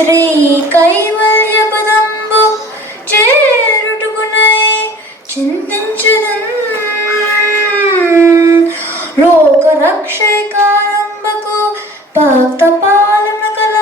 శ్రీ కైవల్య పదంబు చేరుటకునై చింతించదన్ లోక రక్షైకారంభకు భక్త పాలన కల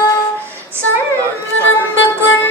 సంరంభకున్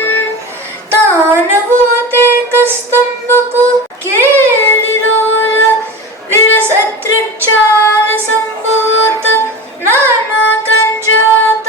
తానవోతే కస్తంభకు కేలిలోల విరసత్రిక్షాల సంభూత నానా కంజాత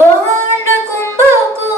పౌండ కుంభకు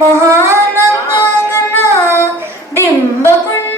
మహానందన డింబకున్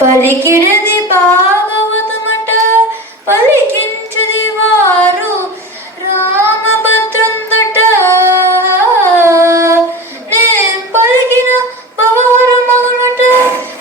పలికినది భాగవతమట పలికించది వారు రామభద్రందట నేను పలికిన పవారమగనట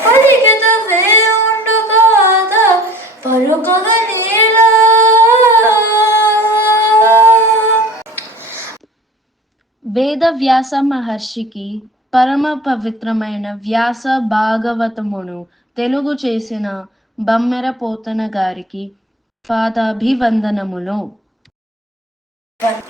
పలికిత వేయుండు కాద పలుకగ నేలా. వేదవ్యాస మహర్షికి పరమ పవిత్రమైన వ్యాస భాగవతమును తెలుగు చేసిన బమ్మెర పోతన గారికి పాదాభివందనములు.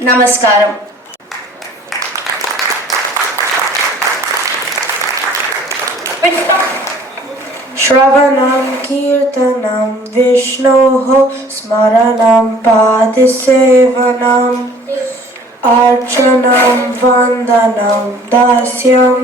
నమస్కారం. శ్రవణం కీర్తనం విష్ణోః స్మరణం పాదసేవనం అర్చనం వందనం దాస్యం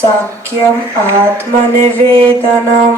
సఖ్యం ఆత్మనివేదనం.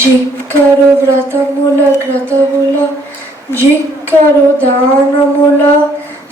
జిక్కరు వ్రతముల క్రతముల జిక్కరు దానముల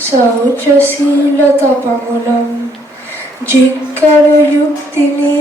శౌచశీల తపములం జిక్కరు యుక్తిని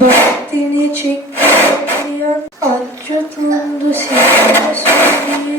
భక్తిని చిక్కరు అచ్యుతుందు శివస్వామి.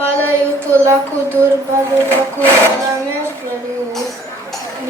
బలయుతులకు దుర్బలులకు బలమెవ్వరు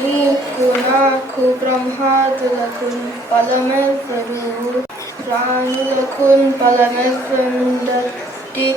నీకు నాకు బ్రహ్మాదులకు బలమెవ్వరు ప్రాణులకు బలమెవ్వరుండటి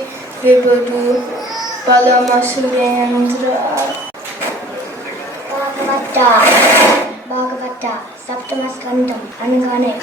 విభుడు బలమసురేంద్ర. భాగవత సప్తమ స్కంధం అనగానే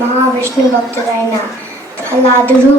మహావిష్ణు భక్తుడైన ప్రహ్లాదుడు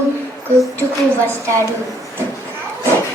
గుర్తుకు వస్తాడు.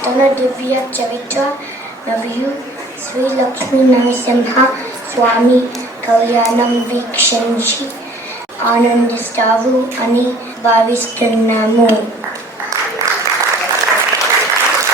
తన దివ్య చరిత్ర మరియు శ్రీ లక్ష్మీ నరసింహ స్వామి కళ్యాణం వీక్షించి ఆనందిస్తావు అని భావిస్తున్నాము.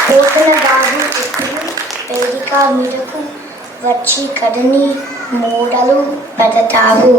పోతన గారు ఇప్పుడు వేదిక మీదకు వచ్చి కథని మూడలు పెడతారు.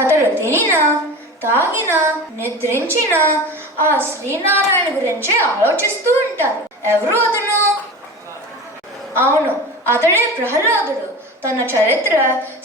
అతడు తినినా తాగినా నిద్రించిన ఆ శ్రీనారాయణ గురించి ఆలోచిస్తూ ఉంటారు. ఎవరు అతను? అవును, అతడే ప్రహ్లాదుడు. తన చరిత్ర,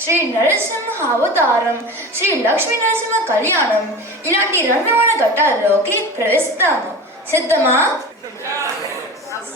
శ్రీ నరసింహ అవతారం, శ్రీ లక్ష్మీ నరసింహ కళ్యాణం ఇలాంటి రమ్యమైన ఘట్టాల్లోకి ప్రవేశిస్తాము. సిద్ధమా?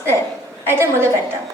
సరే, అయితే మొదలు పెడతాం.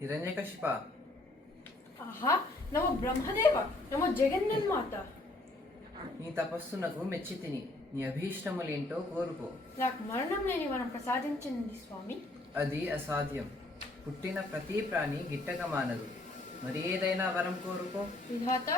హిరణ్యకశిప. ఆహా, నమో బ్రహ్మదేవ, నమో జగన్మాత. నీ తపస్సునకు మెచ్చి తిని నీ అభీష్టములేంటో కోరుకో. నాకు మరణం లేని వరం ప్రసాదించింది స్వామి. అది అసాధ్యం. పుట్టిన ప్రతి ప్రాణి గిట్టక మానదు. మరి ఏదైనా వరం కోరుకో. విధాత,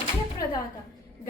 అభయప్రదాత,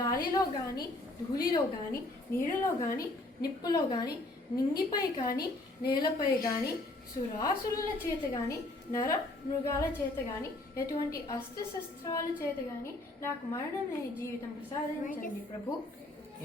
గాలిలో గాని ధూళిలో గాని నీరులో గాని నిప్పులో గాని నింగిపై కానీ నేలపై కానీ సురాసురుల చేత కానీ నర మృగాల చేత కానీ ఎటువంటి అస్త్రశస్త్రాల చేత కానీ నాకు మరణం లేని జీవితం ప్రసాదించండి ప్రభు.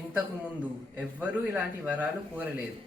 ఇంతకు ముందు ఎవ్వరూ ఇలాంటి వరాలు కోరలేదు.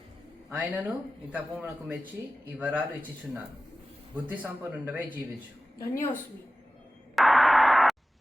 ఆయనను ఈ తపమునకు మెచ్చి ఈ వరాలు ఇచ్చిచున్నాను. బుద్ధి సంపన్నుండవై జీవించు. ధన్యోస్మి.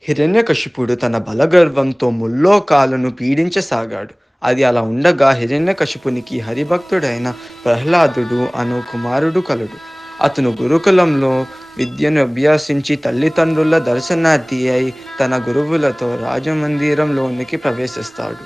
హిరణ్యకశిపుడు తన బలగర్వంతో ముల్లోకాలను పీడించసాగాడు. అది అలా ఉండగా హిరణ్యకశిపునికి హరిభక్తుడైన ప్రహ్లాదుడు అను కుమారుడు కలడు. అతను గురుకులంలో విద్యను అభ్యసించి తల్లిదండ్రుల దర్శనార్థి అయి తన గురువులతో రాజమందిరంలోనికి ప్రవేశిస్తాడు.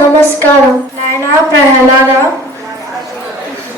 నమస్కారం నాయనా ప్రహ్లాద.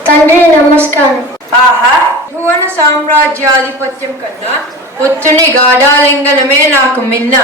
తండ్రి నమస్కారం. ఆహా, భువన సామ్రాజ్యాధిపత్యం కన్నా పుత్రుని గాఢాలింగనమే నాకు మిన్న.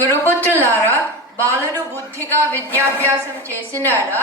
గురుపుత్రులారా, బాలుడు బుద్ధిగా విద్యాభ్యాసం చేసినాడా?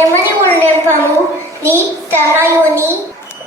ఏమని ఉండెంపము నీ తనయుని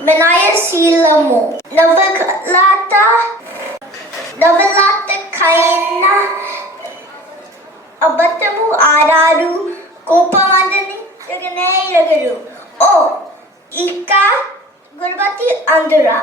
వినయశీలము నవలాత కైన అబద్ధము ఆడాడు కోపమని ఎగరు ఓ ఇక గురుపతి అందురా.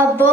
అబ్బో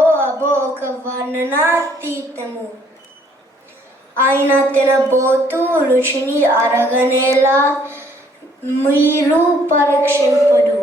ఒక వర్ణనాతీతము. ఆయన తినబోతూ రుచిని అరగనేలా మీరు పరీక్షింపడు.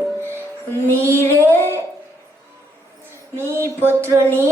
మీరే మీ పుత్రుని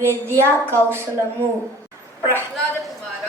విద్యా కౌశలము. ప్రహ్లాద కుమార,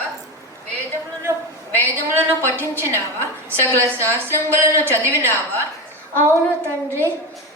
వేదములను పఠించినావా? సకల శాస్త్రములను చదివినావా? అవును తండ్రి,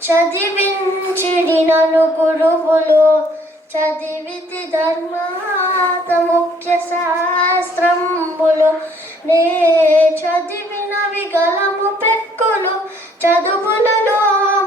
చదివించిడి నన్ను గురువులు. చదివితి ధర్మాత ముఖ్య శాస్త్రంబులు. నే చదివినవి గలము పెక్కులు. చదువులలో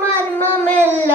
మర్మమెల్ల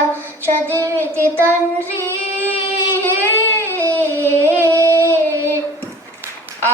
చదివితి తండ్రి.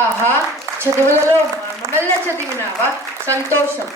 ఆహా, చదువులలో మర్మమెల్ల చదివినావా? సంతోషం.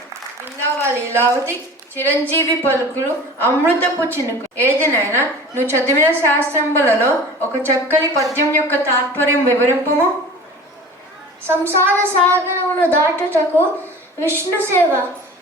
విన్నావా లీలావతి? చిరంజీవి పలుకులు అమృతపు చినుకు. ఏది నాయనా, నువ్వు చదివిన శాస్త్రములలో ఒక చక్కని పద్యం యొక్క తాత్పర్యం వివరింపుము. సంసార సాగరమును దాటుటకు విష్ణు సేవ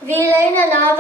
వీలైన నావ.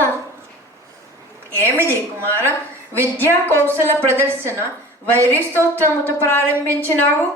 ఏమిది కుమార? విద్యా కౌశల ప్రదర్శన వైరి స్తోత్రముతో ప్రారంభించినావు.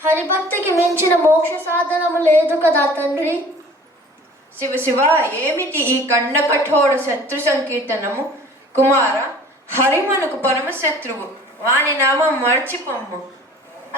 హరిభక్తికి మించిన మోక్ష సాధనము లేదు కదా తండ్రి. శివ శివ, ఏమిటి ఈ కండ కఠోర శత్రు సంకీర్తనము? కుమార, హరి మనకు పరమ శత్రువు, వాని నామం మర్చిపోమ్ము.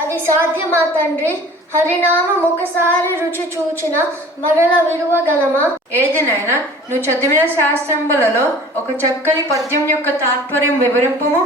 అది సాధ్యమా తండ్రి? హరినామం ఒకసారి రుచి చూచిన మరల విలువగలమా? ఏది నాయనా, నువ్వు చదివిన శాస్త్రములలో ఒక చక్కని పద్యం యొక్క తాత్పర్యం వివరింపుము.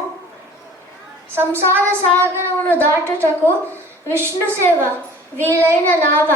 సంసార సాగరమును దాటుటకు విష్ణు సేవ వీలైన నావ.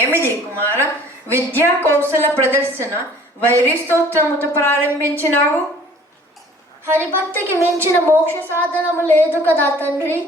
ఏమిది కుమార? విద్యా కౌశల ప్రదర్శన వైరి స్తోత్రముతో ప్రారంభించినావు. హరిభక్తికి మించిన మోక్ష సాధనము లేదు కదా తండ్రి.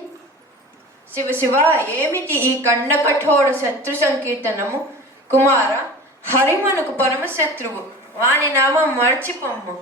శివ శివ, ఏమిటి ఈ కండ కఠోర శత్రు సంకీర్తనము? కుమార, హరి మనకు పరమ శత్రువు, వాని నామం మర్చిపోమ్ము.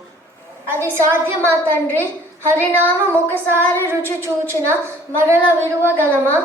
అది సాధ్యమా తండ్రి? హరినామం ఒకసారి రుచి చూచిన మరల విలువగలమా?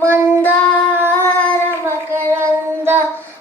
మందార మకరంద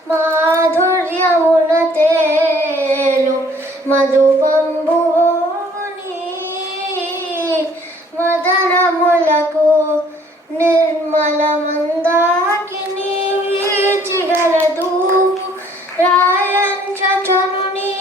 మాధుర్యమున తేలు మధుపంబుని మదనములకు నిర్మల మందాకిని వీచిగలదు. రాయంచ చనుని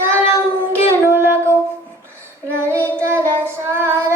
తరంగిణులకు లలిత రసాల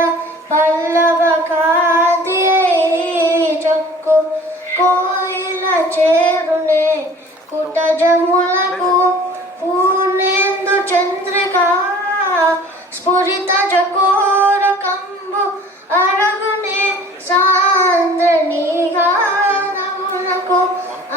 పల్లవ కాది చక్కు కోయిల చేరునే కుటజములకు పూర్ణేందు చంద్రిక స్ఫురిత జకోర కంబు అరగునే సాంద్రనిగానములకు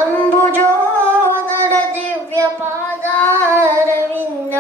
అంబుజోదర దివ్య పాదారవింద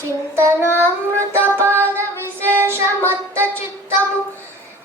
చింతనామృత పాద విశేషమత్త చిత్తము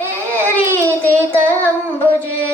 ఏ రీతి తలంబుజేరనేచో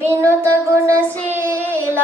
వినుత గుణశీల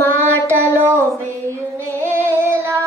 మాటలో వేయునేలా.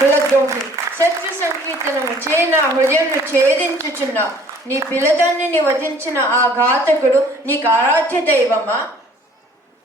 కులద్రోహి, శత్రు సంకీర్తనము చే నా హృదయంను ఛేదించుచున్నా. నీ పిల్లదాన్ని వధించిన ఆ ఘాతకుడు నీకు ఆరాధ్య దైవమా?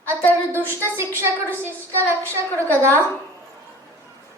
అతడు దుష్ట శిక్షకుడు, శిష్ట రక్షకుడు కదా.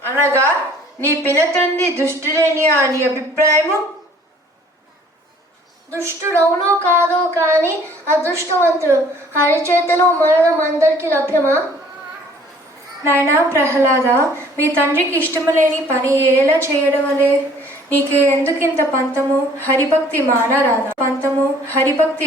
అనగా నీ పినతండ్రి దుష్టుడని అని అభిప్రాయము? దుష్టుడవునో కాదో కానీ అదృష్టవంతుడు. హరిచేతిలో మరణం అందరికీ లభ్యమా? నాయనా ప్రహ్లాద, మీ తండ్రికి ఇష్టము లేని పని ఎలా చేయడం వలే? నీకు ఎందుకింత పంతము? హరిభక్తి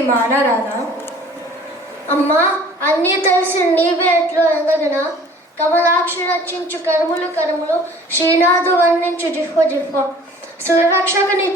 మానరాదా? అమ్మా, అన్నీ తెలిసి నీవే ఎట్లో ఎదగనా? కమలాక్షి రచించు కర్ములు శ్రీనాథు వర్ణించు జిహ్వ సురరక్షకుని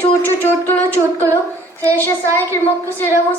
చూడ్కులు శేషసాయికి మొక్కు శిరము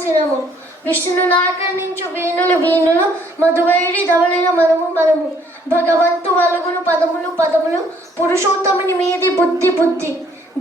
విష్ణుని ఆకర్ణించు వీణులు వీణులు మధువైడి ధవళిన మనము మనము భగవంతు వలుగులు పదములు పదములు పురుషోత్తముని మీది బుద్ధి బుద్ధి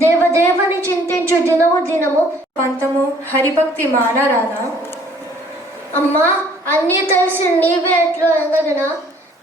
దేవదేవుని చింతించు దినము దినము పంతము హరిభక్తి మానరాదా? అమ్మా అన్నీ తెలిసి నీవే ఎట్లో ఎదగనా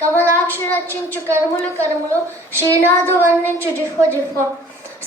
కమలాక్షి రచించు కరుములు కరుములు శ్రీనాథు వర్ణించు జిహ్వ జిహ్వ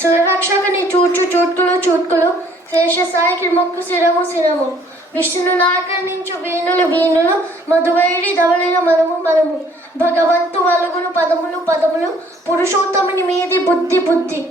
సురరక్షకుని చూచు చూట్కులు చూట్కులు శేషసాయికి మొక్కు శిరము శిరము విష్ణుని ఆకర్ణించు వీణులు వీణులు మధువైడి ధవళిన మనము మనము భగవంతు వలుగులు పదములు పదములు పురుషోత్తముని మీది బుద్ధి బుద్ధి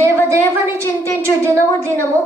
దేవదేవుని చింతించు దినము దినము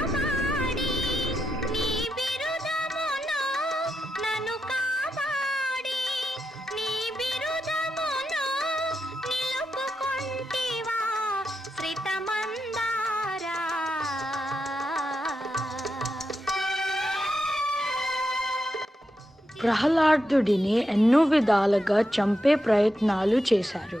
ప్రహ్లాదుడిని ఎన్నో విధాలుగా చంపే ప్రయత్నాలు చేశారు.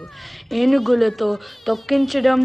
ఏనుగులతో తొక్కించడం,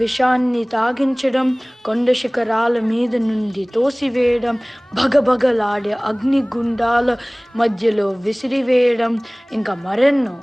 విషాన్ని తాగించడం, కొండ శిఖరాల మీద నుండి తోసివేయడం, భగభగలాడే అగ్నిగుండాల మధ్యలో విసిరివేయడం, ఇంకా మరెన్నో.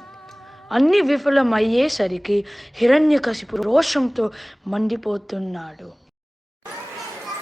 అన్ని విఫలమయ్యేసరికి హిరణ్యకశిపు రోషంతో మండిపోతున్నాడు.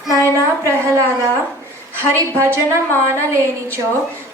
నాయనా ప్రహ్లాద, హరి భజన మానలేనిచో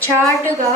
చాటుగా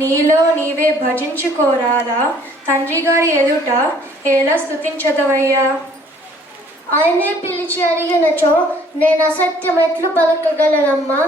నీలో నీవే భజించుకోరాదా? తండ్రి గారి ఎదుట ఎలా స్తుతించదవయ్యా? ఆయనే పిలిచి అడిగినచో నేను అసత్యం ఎట్లు పలకగలనమ్మా?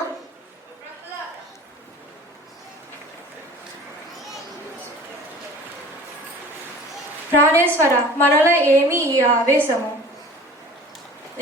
ప్రాణేశ్వర, మనలో ఏమి ఈ ఆవేశము?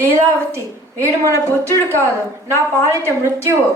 లీలావతి, వీడు మన పుత్రుడు కాదు, నా పాలిత మృత్యువు.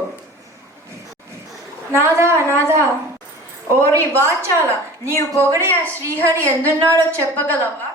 నాదా నాదా. ఓరి వాచాల, నీవు పొగడే ఆ శ్రీహరి ఎందున్నాడో చెప్పగలవా?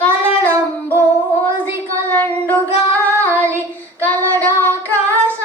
కలడంబోది కలండు గాలి కలడాకాశంబునన్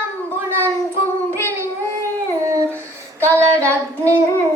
కుంభిని కలడగ్నిందిసలన్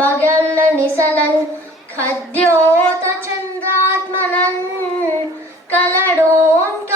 పగల్ల నిసలన్ ఖద్యోత చంద్రాత్మనన్ కలడోంకారమునన్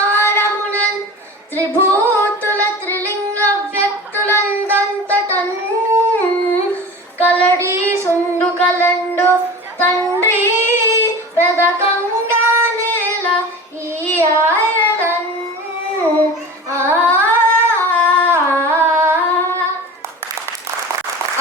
త్రిభూతుల త్రిలింగ వ్యక్తులందంతటన్ కలడీ సుండు కలండు తండ్రి పెదకంగా నేల ఈ ఆయడన్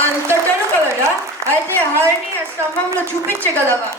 అంతటను కలడా? అయితే హరిని ఆ స్తంభంలో చూపించగలవా?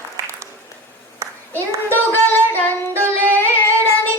ఇందుగలడందు లేడని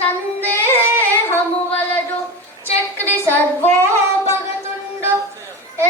సందేహము వలదు చక్రి సర్వోపగతుండు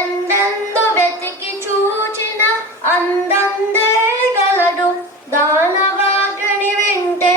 ఎందెందు వెతికి చూచిన అందందే గలడు దానవాగని వింటే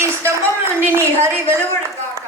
ఈ స్తంభం నుండి నీ హరి వెలువడు కాక.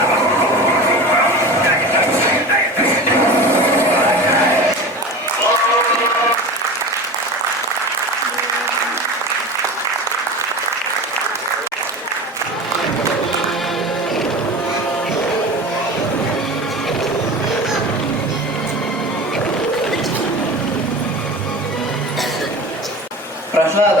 ప్రహ్లాద,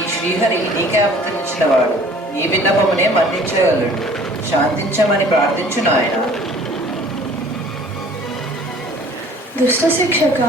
ఈ శ్రీహరి నీకే అవతరించిన వాడు, నీ విన్నపమునే మన్నించగలడు. శాంతించమని ప్రార్థించు నాయన. దుష్ట శిక్షక,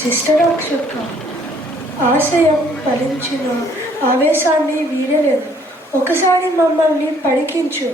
శిష్టరక్షక, ఆశయం ఫలించిన ఆవేశాన్ని వీడలేదు. ఒకసారి మమ్మల్ని పలికించు,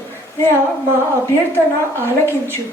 మా అభ్యర్థన ఆలకించు.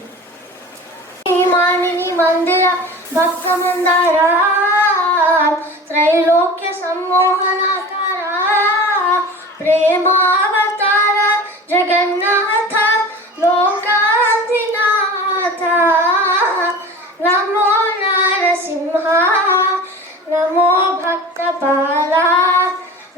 మానిని మందిర భక్తమందారా, త్రైలోక్య సమ్మోహనకార, ప్రేమావతార జగన్నాథ లోకాధినాథ, నమో నరసింహ, నమో భక్తపాల,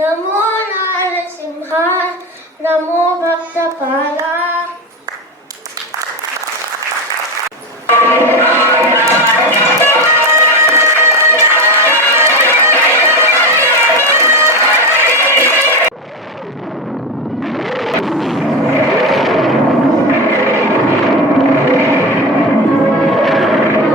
నమో నరసింహ, నమో భక్తపాల.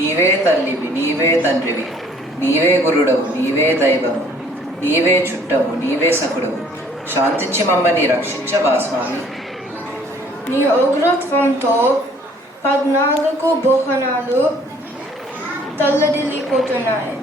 నీవే తల్లివి, నీవే తండ్రివి, నీవే గురుడవు, నీవే దైవము, నీవే చుట్టము, నీవే సకుడవు. శాంతించి మమ్మల్ని రక్షించవా స్వామి. నీ ఉగ్రత్వంతో 14 బోహనాలు తల్లడిల్లిపోతున్నాయి.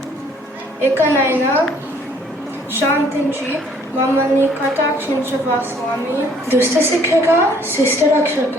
ఇకనైనా శాంతించి మమ్మల్ని కటాక్షించవా స్వామి. దుష్ట శిక్షక, శిష్టరక్షక,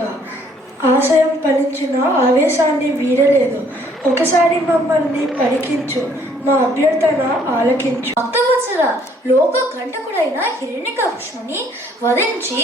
ఆశయం ఫలించిన ఆవేశాన్ని వీడలేదు. ఒకసారి మమ్మల్ని పలికించు, మా అభ్యర్థన ఆలకించు. భక్తవత్సల, లోక కంటకుడైన హిరణ్యకశిపుని వధించి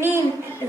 నీ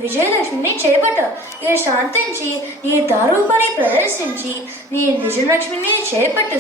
విజయలక్ష్మిని చేపట్ట. ఇక శాంతించి నీ దారూపాన్ని ప్రదర్శించి నీ విజయలక్ష్మిని చేపట్టు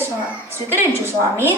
స్వీకరించు స్వామి.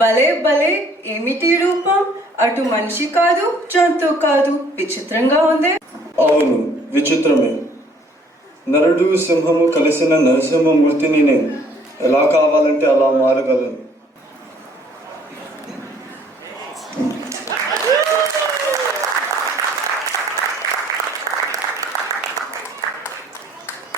భలే భలే, ఏమిటి రూపం? అటు మనిషి కాదు, జంతువు కాదు, విచిత్రంగా ఉంది. అవును, విచిత్రమే. నరుడు సింహము కలిసిన నరసింహమూర్తిని నేను ఎలా కావాలంటే అలా మారగలను.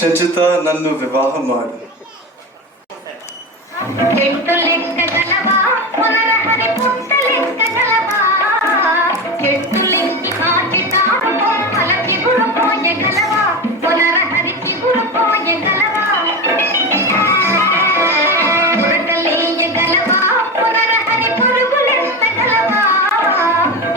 చెంచుత, నన్ను వివాహం ఆడు.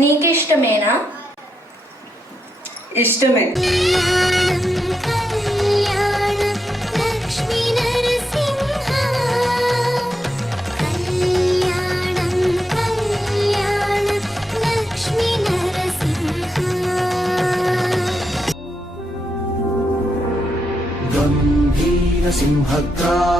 నీకిష్టమేనా? ఇష్టమే.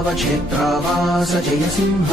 సింహగ్రావక్షేత్రావాస జయ సింహ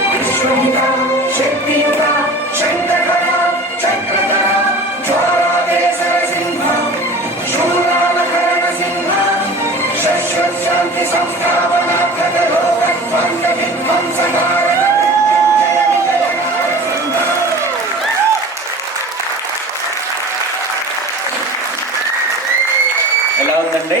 ఎలా ఉందండి?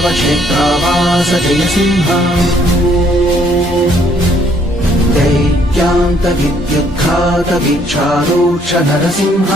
సింహగ్రావక్షేత్రావాస జయ సింహ दैत्यान्त विद्युद्घात विच्छारोक्ष नरसिंह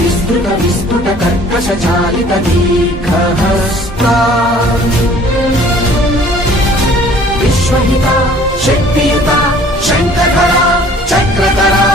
विस्तृत विस्तृत कर्कश चालित दीर्घहस्ता विश्वहिता शक्तियुता शङ्खकरा चक्रकरा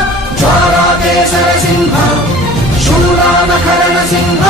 ज्वालाकेसर सिंह शूलानकरण सिंह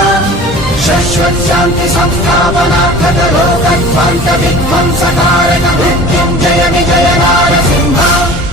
शाश्वत शांति संस्थापनार्थक लोकध्वंस विध्वंसकारक मृत्युंजय विजय नारसिंह